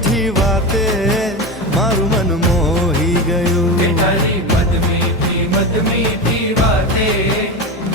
મીઠી વાતે મારું મન મોહી ગયું તારી મધ મીઠી વાતે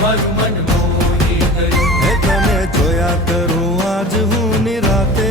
મારું મન મોહી ગયું હે તને જોયા કરું આજ હું નિરાતે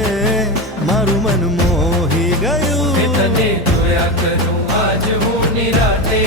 મારું મન મોહી ગયું તને જોયા કરું આજ હું નિરાતે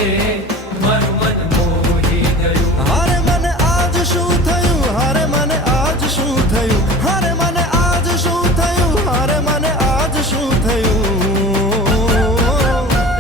મારું મન મોહી ગયું હારે મને આજ શું થયું હારે મને આજ શું થયું હારે મને આજ શું થયું હારે મને આજ શું થયું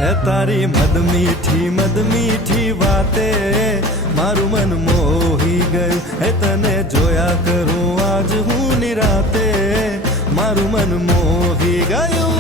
હે તારી મધ મીઠી વાતે મારું મન મોહી ગયું હે તને જોયા કરું આજ હું નિરાતે મારું મન મોહી ગયું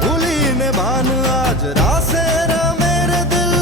ભૂલીને ભાન આજ રાસે રમે રે દિલ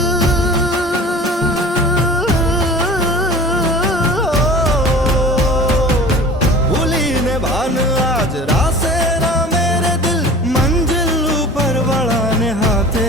ભૂલીને ભાન આજ રાસે રમે રે દિલ મંજિલ ઉપર વાળાને હાથે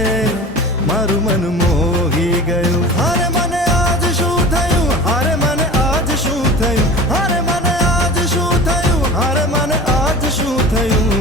મારું મન મોહી ગયું હારે મને આજ શું થયું હારે મને આજ શું થયું હારે મને આજ શું થયું હારે મને આજ શું થયું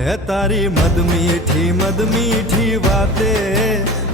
હે તારી મધ મીઠી વાતે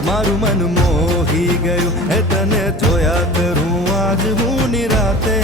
મારું મન મોહી ગયું હે તને જોયા કરું આજ હું નિરાતે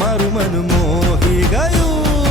મારું મન મોહી ગયું